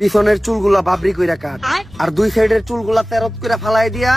পিছনের চুলগুলা বাবরি কইরা কাট, আর দুই সাইডের চুলগুলা তেরত কইরা ফালাই দিয়া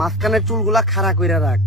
মাঝখানের চুলগুলা খাড়া কইরা রাখ।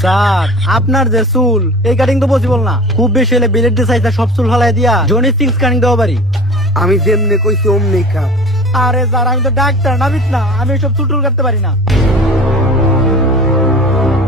স্যার আপনার যে চুল এই কাটিং তো পসিবল না, খুব বেশি হলে বিলেট দিয়ে সাইজটা সব চুল ফালাই দিয়া জনি সিক্স কাটিং দেওয়া পারি। আমি যেমনে কইছি অমনি কাট। আরে স্যার আমি তো ডাক্তার নাবিত না, আমি সব চুল টুল কাটতে পারি না।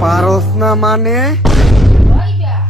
পারস না মানে?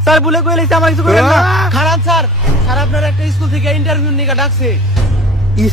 স্যার ভুলে কই লাইছে, আমার কিছু করেন না। খারাপ স্যার, স্যার আপনার একটা স্কুল থেকে ইন্টারভিউ নিয়ে ডাকছে।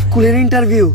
স্কুলের ইন্টারভিউ?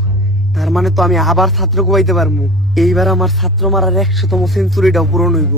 তার মানে তো আমি আবার ছাত্র কোয়াইতে পারবো। এইবার আমার ছাত্র মারার 100তম সেঞ্চুরিটাও পূরণ হইব।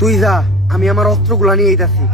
তুই যা, আমি আমার অস্ত্রগুলা নিয়ে আইতাছি।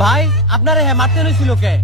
ভাই আপনারে হ্যাঁ মারতে হয়েছিল কে?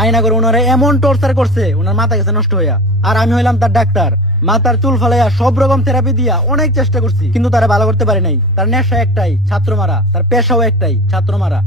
আয়না করে ওনারা এমন টর্চার করছে, ওনার মাথা গেছে নষ্ট হইয়া। আর আমি হইলাম তার ডাক্তার, মাথার চুল ফালাইয়া সব রকম থেরাপি দিয়া অনেক চেষ্টা করছি, কিন্তু তারা ভালো করতে পারে নাই। তার নেশা একটাই, ছাত্র মারা। তার পেশাও একটাই, ছাত্র মারা।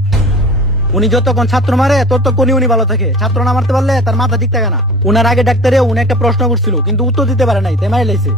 উনি যতক্ষণ ছাত্র মারে ততক্ষণই উনি ভালো থাকে। ছাত্র না মারতে পারলে তার মাথা ঠিক থাকে না। উনার আগে ডাক্তারে উনি একটা প্রশ্ন করছিল, কিন্তু উত্তর দিতে পারে নাই, তাই মারি লাইছে।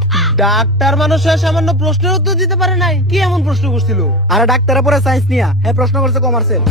ডাক্তার মানুষ হয়ে সামান্য প্রশ্নের উত্তর দিতে পারে নাই? কি এমন প্রশ্ন করছিল? আর ডাক্তারের পরে সায়েন্স নিয়া হ্যাঁ প্রশ্ন করছে কমার্সের।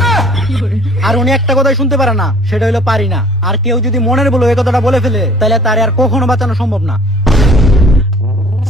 আর উনি একটা কথাই শুনতে পারে না, সেটা হইলো পারি না। আর কেউ যদি মনের বলে এই কথাটা বলে ফেলে, তাহলে তার আর কখনো বাঁচানো সম্ভব না।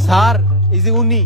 স্যার এই যে উনি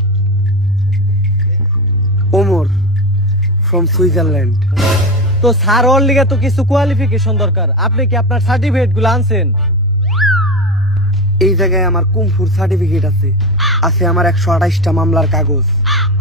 ওমর ফ্রম সুইজারল্যান্ড। তো স্যার ওর লিগে তো কিছু কোয়ালিফিকেশন দরকার। আপনি কি আপনার সার্টিফিকেট গুলো আনছেন? এই জায়গায় আমার কুমফুর সার্টিফিকেট আছে, আছে আমার 128টা মামলার কাগজ,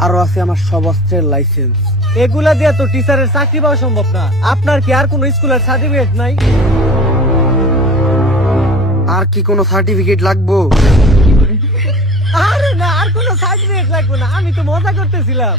আরো আছে আমার সব অস্ত্রের লাইসেন্স। এগুলা দিয়ে তো টিচারের চাকরি পাওয়া সম্ভব না। আপনার কি আর কোনো স্কুলের সার্টিফিকেট নাই? আর কি কোনো সার্টিফিকেট লাগবো? আরে না, আর কোনো সার্টিফিকেট লাগবে না, আমি তো মজা করতেছিলাম।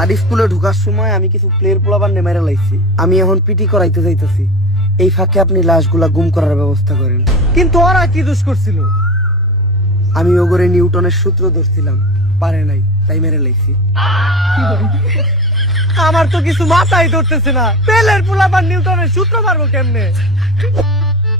আর স্কুলে ঢুকার সময় আমি কিছু প্লেয়ার পোলাবার নেমেরে লাইছি। আমি এখন পিটি করাইতে যাইতেছি। এই ফাঁকে আপনি লাশগুলা গুম করার ব্যবস্থা করেন। কিন্তু ওরা কি দোষ করছিল? আমি ওগরে নিউটনের সূত্র ধরছিলাম, পারে নাই, তাই মেরে লাইছি। আমার তো কিছু মাথায় ধরতেছে না। পেলের পোলাপান নিউটনের সূত্র মারবো কেমনে?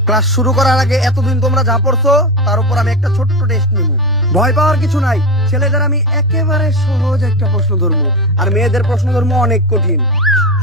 ক্লাস শুরু করার আগে এতদিন তোমরা যা পড়ছো তার উপর আমি একটা ছোট্ট টেস্ট নিব। ভয় পাওয়ার কিছু নাই। ছেলেদের আমি একেবারে সহজ একটা প্রশ্ন ধরবো, আর মেয়েদের প্রশ্ন ধরবো অনেক কঠিন।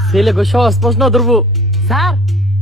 ছেলে সহজ প্রশ্ন ধরবো স্যার,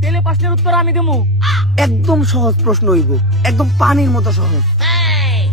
তেলে প্রশ্নের উত্তর আমি দেবো। একদম সহজ প্রশ্ন হইব, একদম পানির মতো সহজ।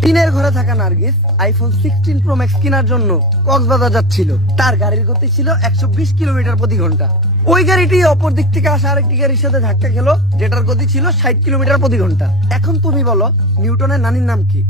টিনের ঘরে থাকা নার্গিস আইফোন 16 প্রো ম্যাক্স কেনার জন্য কক্সবাজার যাচ্ছিল। তার গাড়ির গতি ছিল 120 কিলোমিটার প্রতি ঘন্টা। ওই গাড়িটি অপর দিক থেকে আসা আরেকটি গাড়ির সাথে ধাক্কা খেলো, যেটার গতি ছিল 60 কিলোমিটার প্রতি ঘন্টা। এখন তুমি বলো নিউটনের নানির নাম কি?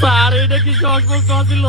স্যার এটা কি সহজ প্রশ্ন ছিল?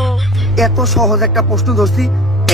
এত সহজ একটা প্রশ্ন ধরছি,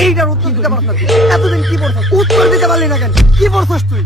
এইটার উত্তর দিতে পারছ না তুই। এতদিন কি পড়ছস? উত্তর দিতে পারলি না কেন? কি পড়ছস তুই?